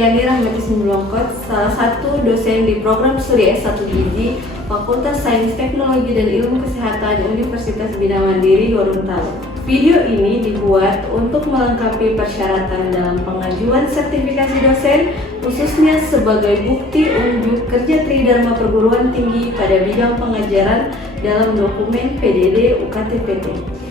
Supriyani Rahmati Simbolongkot, salah satu dosen di program studi S1 Gizi, Fakultas Sains Teknologi dan Ilmu Kesehatan Universitas Bina Mandiri Gorontalo. Video ini dibuat untuk melengkapi persyaratan dalam pengajuan sertifikasi dosen, khususnya sebagai bukti unjuk kerja Tridharma Perguruan Tinggi pada bidang pengajaran dalam dokumen PDD UKT-PT.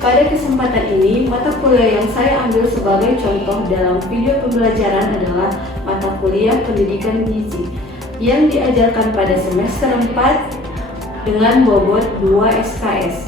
Pada kesempatan ini, mata kuliah yang saya ambil sebagai contoh dalam video pembelajaran adalah mata kuliah Pendidikan Gizi yang diajarkan pada semester 4 dengan bobot 2 SKS.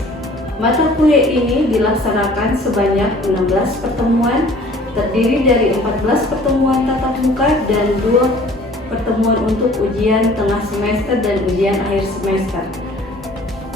Mata kuliah ini dilaksanakan sebanyak 16 pertemuan, terdiri dari 14 pertemuan tatap muka dan 2 pertemuan untuk ujian tengah semester dan ujian akhir semester.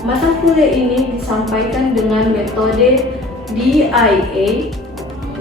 Mata kuliah ini disampaikan dengan metode DIA,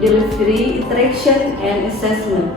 Delivery, Interaction, and Assessment.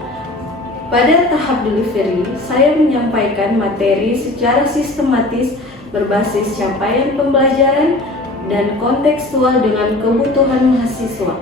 Pada tahap delivery, saya menyampaikan materi secara sistematis berbasis capaian pembelajaran dan kontekstual dengan kebutuhan mahasiswa.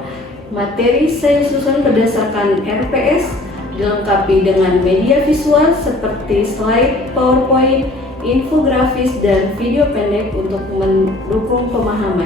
Materi saya susun berdasarkan RPS, dilengkapi dengan media visual seperti slide, PowerPoint, infografis, dan video pendek untuk mendukung pemahaman.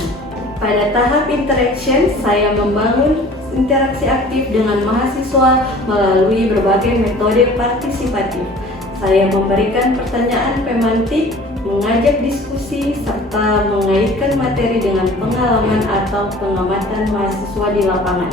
Pada tahap interaction, saya membangun interaksi aktif dengan mahasiswa melalui berbagai metode partisipatif. Saya memberikan pertanyaan pemantik, mengajak diskusi, serta mengaitkan materi dengan pengalaman atau pengamatan mahasiswa di lapangan.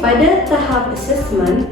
Pada tahap assessment,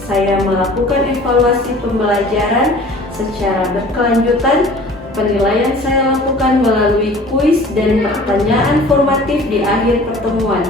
saya melakukan evaluasi pembelajaran secara berkelanjutan. Penilaian saya lakukan melalui kuis dan pertanyaan formatif di akhir pertemuan,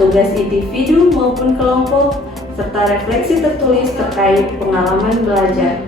tugas individu maupun kelompok, serta refleksi tertulis terkait pengalaman belajar.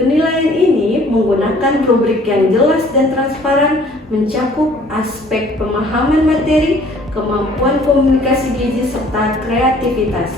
Penilaian ini menggunakan rubrik yang jelas dan transparan, mencakup aspek pemahaman materi, kemampuan komunikasi gizi, serta kreativitas.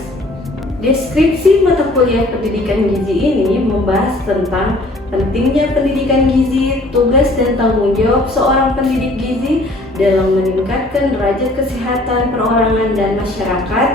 Deskripsi mata kuliah pendidikan gizi ini membahas tentang pentingnya pendidikan gizi, tugas dan tanggung jawab seorang pendidik gizi dalam meningkatkan derajat kesehatan perorangan dan masyarakat,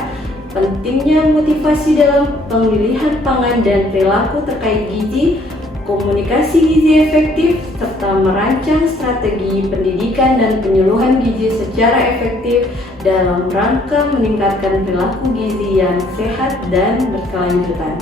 pentingnya motivasi dalam pemilihan pangan dan perilaku terkait gizi, komunikasi gizi efektif, serta merancang strategi pendidikan dan penyuluhan gizi secara efektif dalam rangka meningkatkan perilaku gizi yang sehat dan berkelanjutan.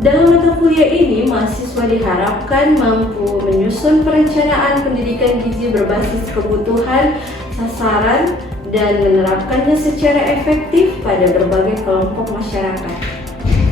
Dalam mata kuliah ini, mahasiswa diharapkan mampu menyusun perencanaan pendidikan gizi berbasis kebutuhan, sasaran, dan menerapkannya secara efektif pada berbagai kelompok masyarakat.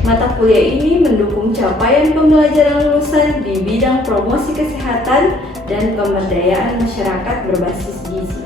Mata kuliah ini mendukung capaian pembelajaran lulusan di bidang promosi kesehatan dan pemberdayaan masyarakat berbasis gizi.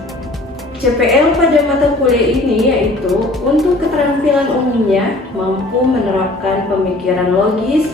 CPL pada mata kuliah ini yaitu untuk keterampilan umumnya mampu menerapkan pemikiran logis,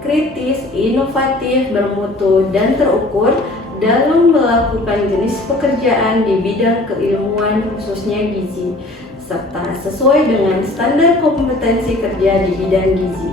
kritis, inovatif, bermutu, dan terukur dalam melakukan jenis pekerjaan di bidang keilmuan khususnya gizi, serta sesuai dengan standar kompetensi kerja di bidang gizi.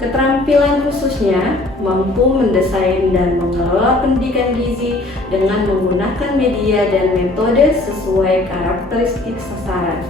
Keterampilan khususnya mampu mendesain dan mengelola pendidikan gizi dengan menggunakan media dan metode sesuai karakteristik sasaran.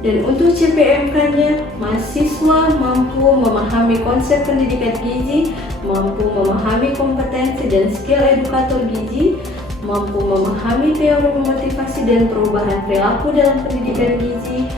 Dan untuk CPMK-nya, mahasiswa mampu memahami konsep pendidikan gizi, mampu memahami kompetensi dan skill edukator gizi, mampu memahami teori motivasi dan perubahan perilaku dalam pendidikan gizi,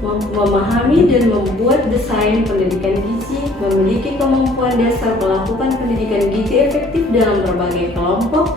mampu memahami dan membuat desain pendidikan gizi, memiliki kemampuan dasar melakukan pendidikan gizi efektif dalam berbagai kelompok,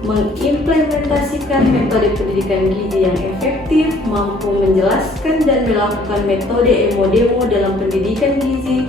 mengimplementasikan metode pendidikan gizi yang efektif, mampu menjelaskan dan melakukan metode emo-demo dalam pendidikan gizi,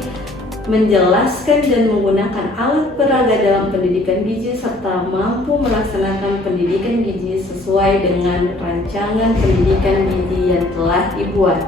menjelaskan dan menggunakan alat peraga dalam pendidikan gizi, serta mampu melaksanakan pendidikan gizi sesuai dengan rancangan pendidikan gizi yang telah dibuat.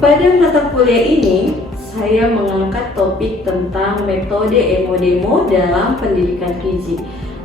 Pada mata kuliah ini, saya mengangkat topik tentang metode emo-demo dalam pendidikan gizi.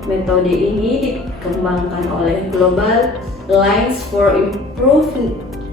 Metode ini dikembangkan oleh Global Alliance for Improved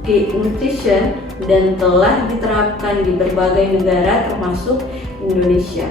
Nutrition dan telah diterapkan di berbagai negara termasuk Indonesia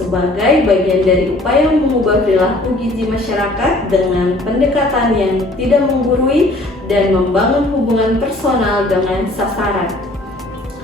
sebagai bagian dari upaya mengubah perilaku gizi masyarakat dengan pendekatan yang tidak menggurui dan membangun hubungan personal dengan sasaran.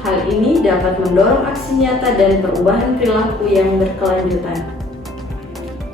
Hal ini dapat mendorong aksi nyata dan perubahan perilaku yang berkelanjutan.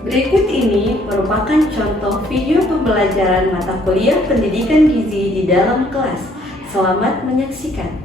Berikut ini merupakan contoh video pembelajaran mata kuliah pendidikan gizi di dalam kelas. Selamat menyaksikan.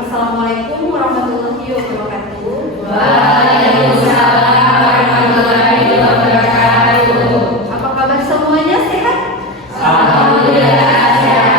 Assalamualaikum warahmatullahi wabarakatuh. Waalaikumsalam warahmatullahi wabarakatuh. Apa kabar semuanya, sehat? Alhamdulillah sehat.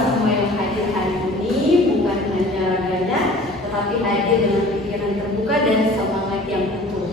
Semua yang hadir hari ini bukan hanya raganya, tetapi hadir dengan pikiran terbuka dan semangat yang utuh.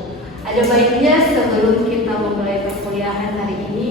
Ada baiknya sebelum kita memulai perkuliahan hari ini,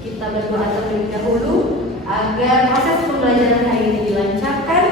kita berdoa terlebih dahulu agar proses pembelajaran hari ini dilancarkan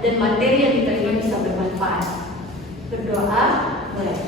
dan materi yang diterima bisa bermanfaat. Berdoa, mulai.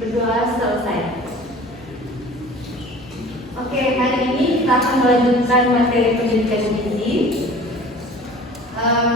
Berdoa selesai. Oke, hari ini kita akan melanjutkan materi pendidikan gizi.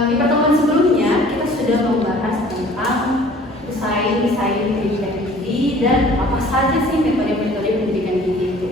Di pertemuan sebelumnya kita sudah membahas tentang desain pendidikan gizi dan apa saja sih metode-metode pendidikan gizi itu.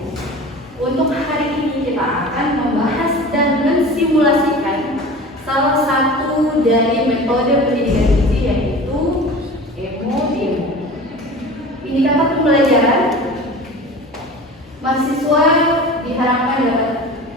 Untuk hari ini kita akan membahas dan mensimulasikan salah satu dari metode pendidikan gizi, yaitu EMO-DEMO. Indikator pembelajaran, mahasiswa diharapkan dapat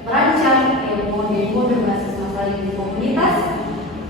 merancang EMO-DEMO berbasis masalah di komunitas,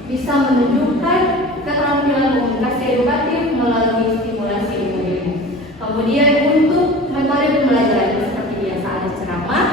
bisa menunjukkan keterampilan komunikasi edukatif melalui stimulasi EMO-DEMO. Kemudian untuk metode pembelajaran seperti biasa ada ceramah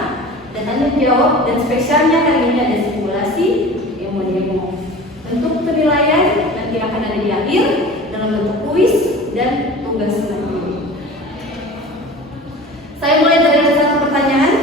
dan tanya jawab, dan spesialnya kali ini ada simulasi EMO-DEMO. Bentuk penilaian nanti akan ada di akhir dalam bentuk kuis dan tugas mandiri. Saya mulai dari satu pertanyaan.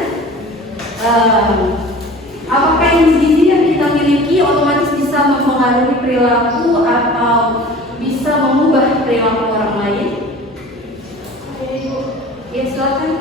Apakah gizi yang kita miliki otomatis bisa mempengaruhi perilaku atau bisa mengubah perilaku orang lain? Ya, silakan.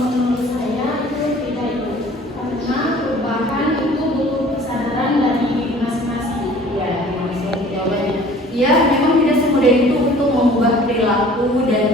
Menurut saya itu tidak itu, karena perubahan itu butuh kesadaran dari diri masing-masing. Ya, terima kasih jawabannya. Ya, memang tidak semudah itu untuk mengubah perilaku dan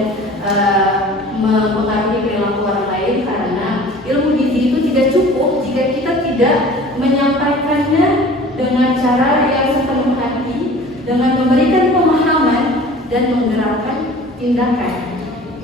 mempengaruhi perilaku orang lain, karena ilmu gizi itu tidak cukup jika kita tidak menyampaikannya dengan cara yang sepenuh hati, dengan memberikan pemahaman dan menggerakkan tindakan.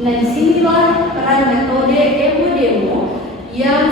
Nah, disinilah peran metode EMO-DEMO yang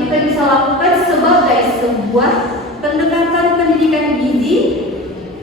kita bisa lakukan sebagai sebuah pendekatan pendidikan gizi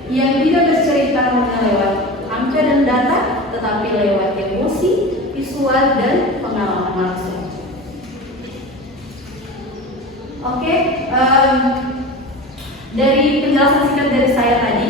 yang tidak bercerita hanya lewat angka dan data, tetapi lewat emosi, visual, dan pengalaman langsung. Oke, dari penjelasan singkat dari saya tadi,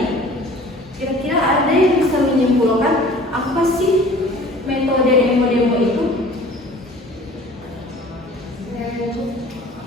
kira-kira ada yang bisa menyimpulkan apa sih metode EMO-DEMO itu?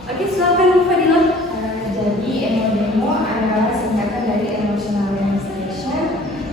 Oke, silakan Fadila. Jadi EMO-DEMO adalah singkatan dari Emotional Demonstration,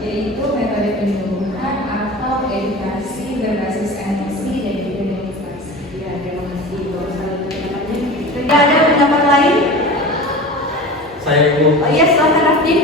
yaitu metode penyembuhan atau edukasi berbasis emosi dan juga demonstrasi. Ya, terima kasih. Tidak ada pendapat lain? Saya Ibu. Oh iya, silakan Rafdi.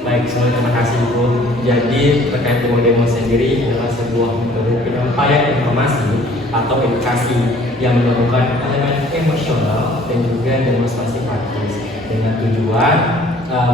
Baik, semuanya terima kasih Ibu. Jadi terkait EMO-DEMO sendiri adalah sebuah metode penyampaian informasi atau edukasi yang menggunakan elemen emosional dan juga demonstrasi praktis dengan tujuan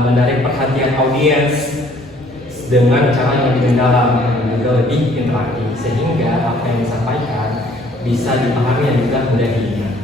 menarik perhatian audiens dengan cara yang lebih mendalam dan juga lebih interaktif, sehingga apa yang disampaikan bisa dipahami dan juga mudah diingat.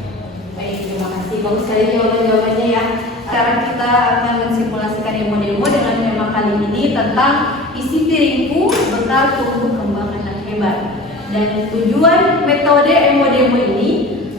Baik, terima kasih. Bagus sekali jawaban-jawabannya ya. Sekarang kita akan mensimulasikan EMO-DEMO dengan tema kali ini tentang isi piringku bekal tumbuh kembang anak hebat. Dan tujuan metode EMO-DEMO ini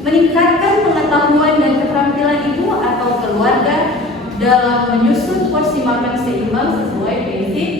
meningkatkan pengetahuan dan keterampilan ibu atau keluarga dalam menyusun porsi makan seimbang sesuai prinsip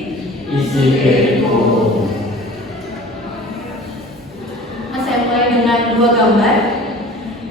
Isi piringku. Saya mulai dengan dua gambar.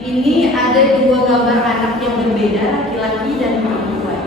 Ini ada dua gambar anak yang berbeda, laki-laki dan perempuan.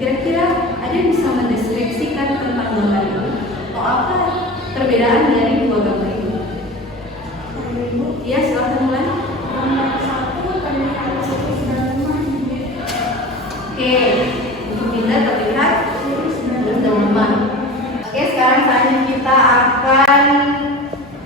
Kira-kira ada yang bisa mendeskripsikan tentang gambar ini? Atau apa perbedaan dari dua gambar ini? Iya, silakan mulai. Gambar satu terlihat situ sedang lemah. Oke, untuk Dinda terlihat sedang lemah. Oke, sekarang saatnya kita akan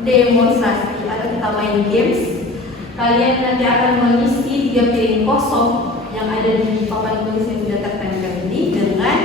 demonstrasi atau kita main games. Kalian nanti akan mengisi 3 piring kosong yang ada di papan tulis yang sudah tertempel ini dengan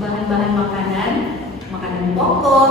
bahan-bahan makanan, makanan pokok,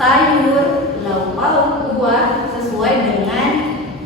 sayur, lauk pauk, buah sesuai dengan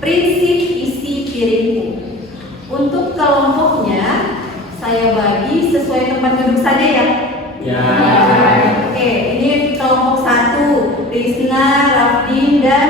prinsip isi piringku. Untuk kelompoknya saya bagi sesuai tempat duduk saja ya. Ya. Oke, ini kelompok 1, Krisna, Rafdin, dan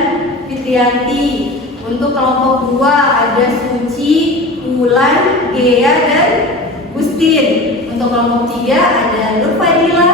Fitrianti. Untuk kelompok 2 ada Suci, Wulan, Gea, dan Gustin. Untuk kelompok 3 ada Nur Fadila,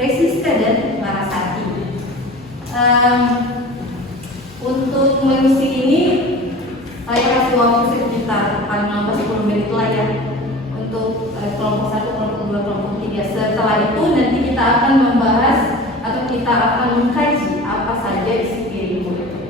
Resiska, dan Larasati. Untuk mengisi ini saya kasih waktu sekitar paling lambat 10 menit lah ya. Untuk kelompok 1, kelompok 2, kelompok 3. Setelah itu nanti kita akan membahas atau kita akan mengkaji apa saja isi piringmu itu.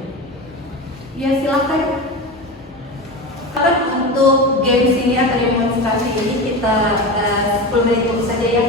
Ya silakan. Untuk games ini atau demonstrasi ini kita 10 menit dulu saja ya.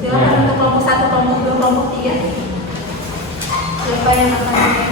Silakan untuk kelompok 1, kelompok 2, kelompok 3. Siapa yang akan mengajar?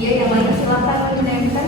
Iya, yang mana silakan menempel.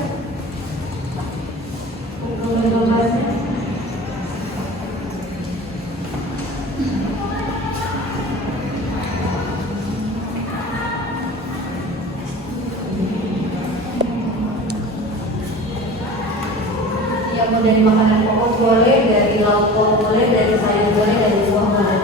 Ya mau dari makanan pokok boleh, dari lauk pauk boleh, dari sayur boleh, dari buah boleh.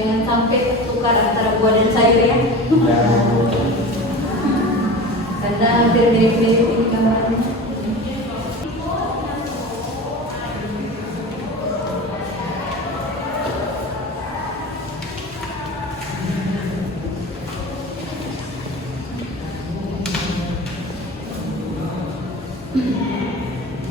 Jangan sampai tukar antara buah dan sayur ya. Karena hampir mirip-mirip ini gambarnya.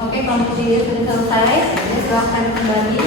Oke, kelompok 3 sudah selesai. Silahkan kembali.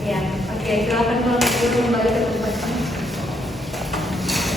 Ya, oke, silakan kelompok 2 kembali ke tempatnya.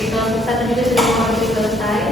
Di kelompok 1 juga sudah mau selesai.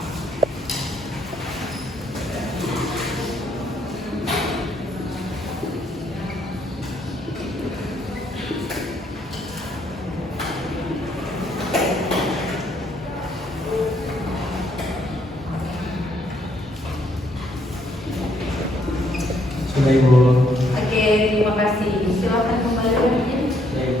juga Ibu. Oke, terima kasih. Silakan kembali lagi. Baik.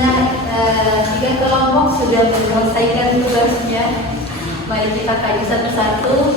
Nah, 3 kelompok sudah menyelesaikan tugasnya. Mari kita kaji satu-satu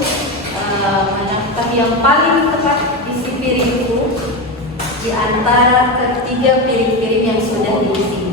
manakah yang paling tepat isi piringku di antara ketiga piring-piring yang sudah diisi.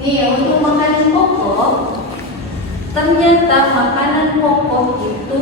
Nih, untuk makanan pokok, ternyata makanan pokok itu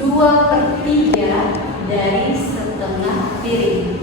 2/3 dari setengah piring.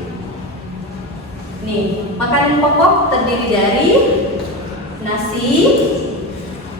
Nih, makanan pokok terdiri dari nasi,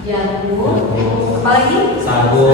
jagung, apalagi? Sagu,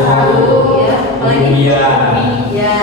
Ya, apalagi? India. Ya,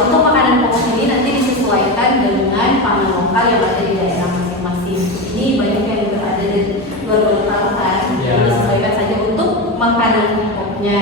untuk makanan pokok ini nanti disesuaikan dengan pangan lokal yang ada di daerah masing-masing. Ini banyak yang berada di luar kota, Ya. jadi disesuaikan saja untuk makanan pokoknya.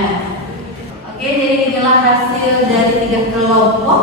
Oke, jadi inilah hasil dari 3 kelompok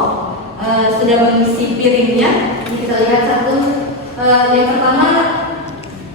sudah mengisi piringnya. Ini kita lihat satu. Yang pertama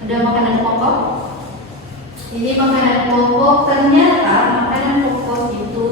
ada makanan pokok. Ini makanan pokok, ternyata makanan pokok itu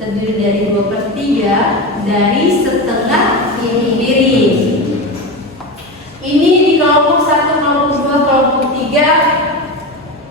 terdiri dari 2/3 dari setengah piring. Ini di kelompok 1, kelompok 2, kelompok 3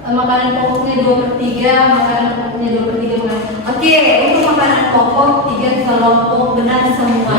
makanan pokoknya 2/3, makanan pokoknya 2/3. Oke, untuk makanan pokok 3 kelompok benar semua.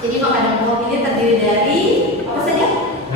Jadi makanan pokok ini terdiri dari apa saja?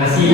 Nasi,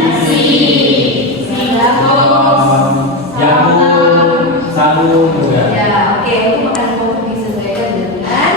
jagung, sagu juga. Ya, oke. Untuk makanan pokok disesuaikan dengan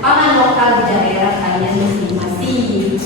pangan lokal di daerah kalian masing-masing.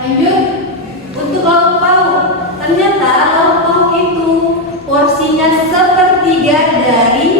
Lanjut, untuk lauk pauk. Ternyata lauk pauk itu porsinya 1/3 dari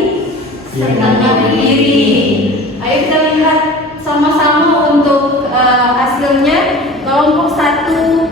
setengah piring. Ayo kita lihat sama-sama untuk hasilnya. Kelompok 1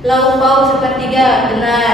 lauk pauk 1/3 benar.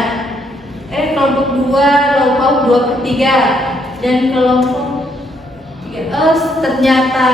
Kelompok 2 lauk pauk 2/3 dan kelompok 3 ternyata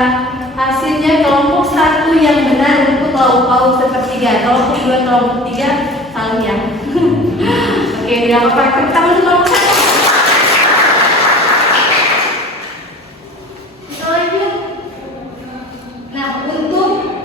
hasilnya kelompok 1 yang benar untuk lauk pauk 1/3. Kelompok 2, kelompok 3 salah ya. Oke, tidak apa-apa. Kita masuk kelompok 1. Kita lanjut. Nah, untuk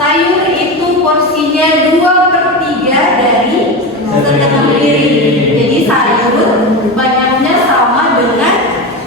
sayur itu porsinya 2/3 dari setengah piring. Jadi sayur banyaknya sama dengan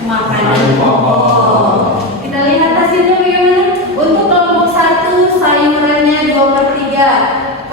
makanan pokok. Kita lihat hasilnya bagaimana. Untuk kelompok 1 sayurannya 2/3,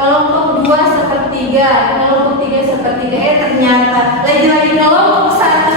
kelompok 2 1/3, kelompok 3 1/3. Ternyata lagi kelompok 1.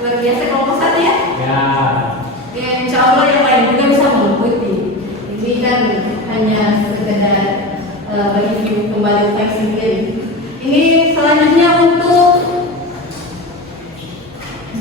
Luar biasa kelompok 1 ya. Ya. Ya, insya Allah yang lain juga bisa mengikuti. Ini kan hanya sekedar bagi view kembali teks sendiri. Ini selanjutnya untuk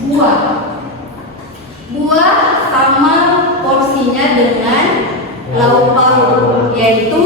buah. Buah sama porsinya dengan lauk pauk, yaitu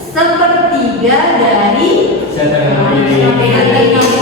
1/3 dari Setengah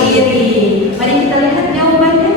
piring. Mari kita lihat jawabannya.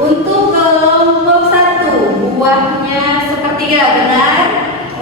Untuk kelompok 1 buahnya 1/3 benar.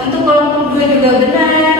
Untuk kelompok 2 juga benar.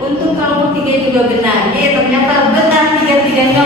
Untuk kelompok 3 juga benar. Ternyata benar 3-3-nya.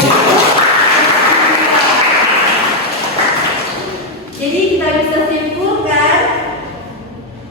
Jadi kita bisa simpulkan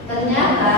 ternyata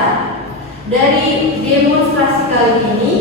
dari demonstrasi kali ini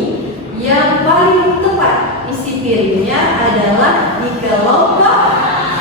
yang paling tepat isi piringnya adalah di kelompok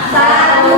1.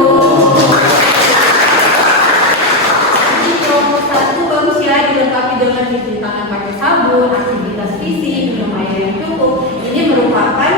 Di kelompok 1 bagus ya, dilengkapi dengan cuci tangan pakai sabun, aktivitas fisik, minum air yang cukup. Ini merupakan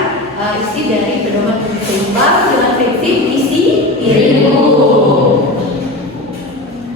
isi dari pedoman tubuh seimbang dengan prinsip isi piringmu.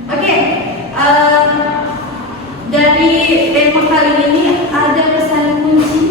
Oke, dari tema kali ini ada pesan kunci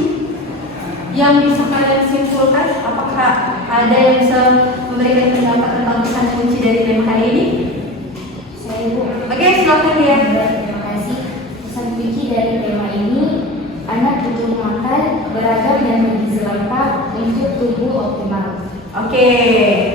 yang bisa kalian simpulkan. Apakah ada yang bisa memberikan pendapat tentang pesan kunci dari tema kali ini? Saya Ibu. Oke, silakan ya. Terima kasih. Pesan kunci dari tema ini, anak butuh makan beragam dan bergizi lengkap untuk tubuh optimal. Oke,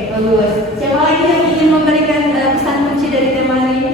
bagus. Siapa lagi yang ingin memberikan pesan kunci dari tema hari ini?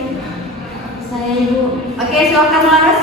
Saya Ibu. Oke, silakan Laras.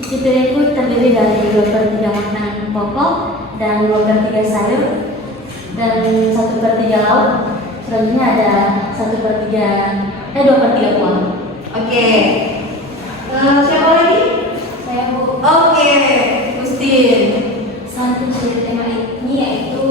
Isi piringku terdiri dari 2/3 makanan pokok, dan 2/3 sayur dan 1/3 lauk. Selanjutnya ada 2/3 uang. Oke. Siapa lagi? Saya Bu. Oke, Gustin. Satu dari tema ini yaitu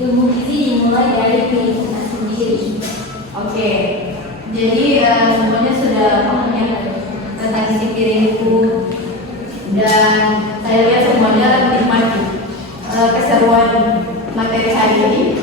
ilmu gizi dimulai dari kehidupan sendiri. Oke. Jadi semuanya sudah paham ya tentang isi piringku, dan saya lihat semuanya menikmati keseruan materi hari ini.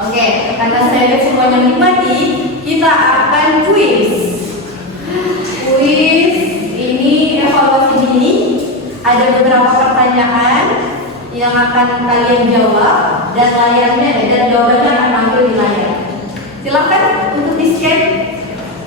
Oke, karena saya lihat semuanya menikmati, kita akan kuis. Kuis ini evaluasi dini. Ada beberapa pertanyaan yang akan kalian jawab dan layarnya dan jawabannya akan tampil di layar. Silakan untuk di-scan.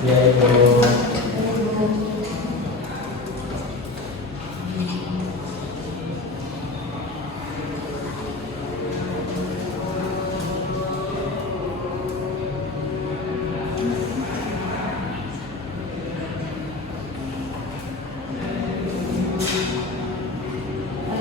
Ya, Ibu.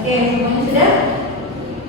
Oke, semuanya sudah?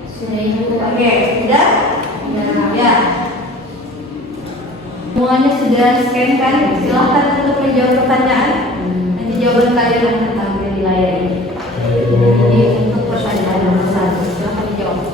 Sudah Ibu. Oke, sudah? Ya. Semuanya sudah scan kan? Silahkan untuk menjawab pertanyaan. Nanti jawaban kalian akan tampil di layar ini. Jadi untuk pertanyaan nomor 1, silahkan dijawab.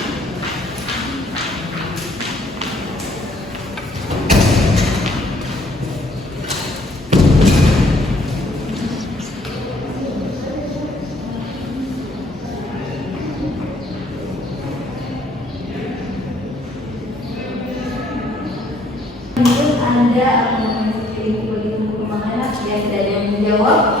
Menurut Anda akan memiliki begitu kemana? Ya, tidak ada yang menjawab.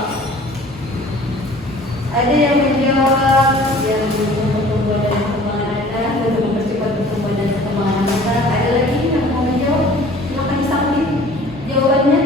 Ada yang menjawab yang pertumbuhan dan perkembangan Anda, untuk mempercepat pertumbuhan dan perkembangan Anda. Ada lagi yang mau menjawab? Silakan disampaikan jawabannya.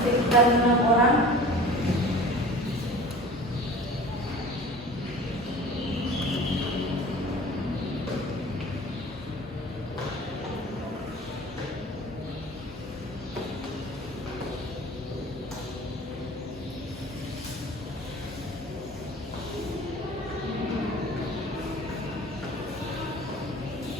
Sekitar 6 orang.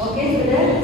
Oke, sudah.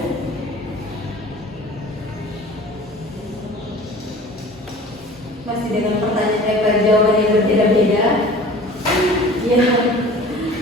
Masih dengan pertanyaan jawaban yang berbeda-beda. Ya,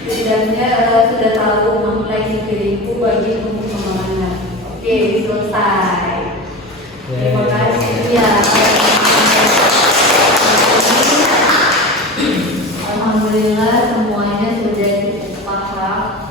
setidaknya sudah tahu makna isi piringku bagi untuk kemana. Oke, selesai. Terima kasih. Ya. Alhamdulillah semuanya sudah cukup paham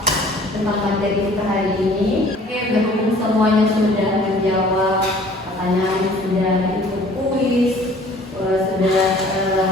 tentang materi kita hari ini. Oke, berhubung semuanya sudah menjawab pertanyaan, sudah ikut kuis, sudah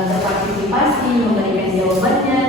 berpartisipasi memberikan jawabannya.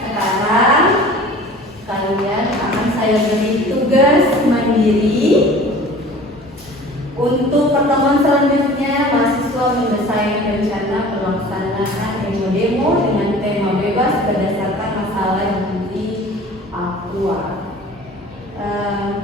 Sekarang kalian akan saya beri tugas mandiri. Untuk pertemuan selanjutnya, mahasiswa mendesain rencana pelaksanaan demo dengan tema bebas berdasarkan masalah gizi aktual.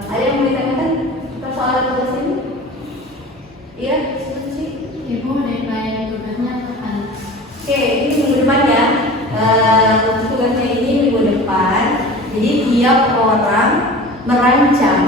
Ada yang mau ditanyakan persoalan tugas ini? Iya, Suci. Ibu deadline tugasnya kapan? Oke, ini minggu depan ya. Tugasnya ini minggu depan. Jadi tiap orang merancang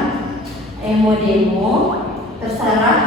demo, terserah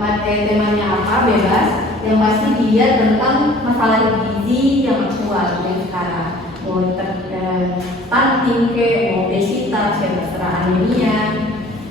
materi temanya apa, bebas. Yang pasti dia tentang masalah gizi yang aktual yang sekarang. Mau stunting ke, mau obesitas, ya terserah, anemia,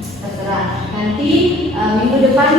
terserah. Nanti minggu depan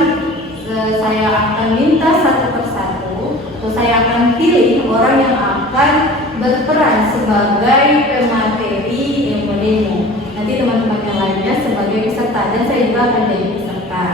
saya akan minta satu persatu, atau saya akan pilih orang yang akan berperan sebagai pemateri demo. Nanti teman-teman yang lainnya sebagai peserta, dan saya juga akan jadi peserta.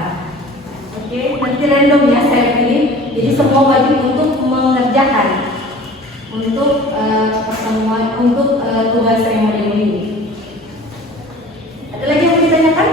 Oke, nanti random ya saya pilih. Jadi semua wajib untuk mengerjakan untuk pertemuan, untuk tugas seremoni ini. Ada lagi yang mau ditanyakan?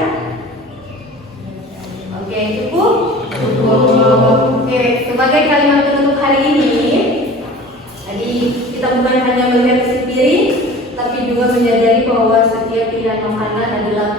juga menyadari bahwa setiap pilihan makanan adalah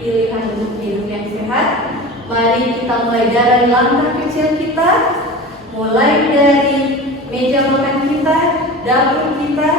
pilihan untuk hidup yang sehat. Mari kita mulai dari langkah kecil kita, mulai dari meja makan kita, dapur kita,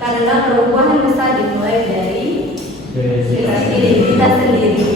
karena perubahan besar dimulai dari isi piring kita sendiri.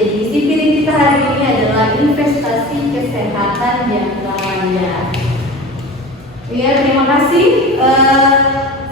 Jadi isi piring kita hari ini adalah investasi kesehatan jangka panjang. Ya, terima kasih.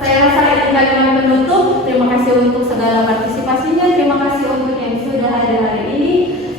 Saya rasa ini kalimat penutup. Terima kasih untuk segala partisipasinya. Terima kasih untuk yang sudah hadir hari ini.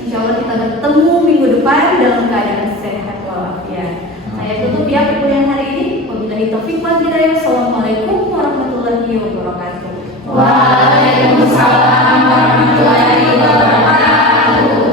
Insya Allah kita bertemu minggu depan dalam keadaan sehat walafiat. Saya tutup ya perkuliahan hari ini. Wabillahi taufiq wal hidayah. Assalamualaikum warahmatullahi wabarakatuh. Waalaikumsalam warahmatullahi wabarakatuh.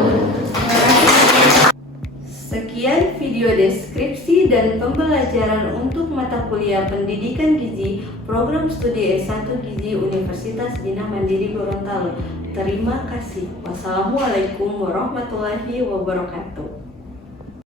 Sekian video deskripsi dan pembelajaran untuk mata kuliah Pendidikan Gizi Program Studi S1 Gizi Universitas Bina Mandiri Gorontalo. Terima kasih. Wassalamualaikum warahmatullahi wabarakatuh.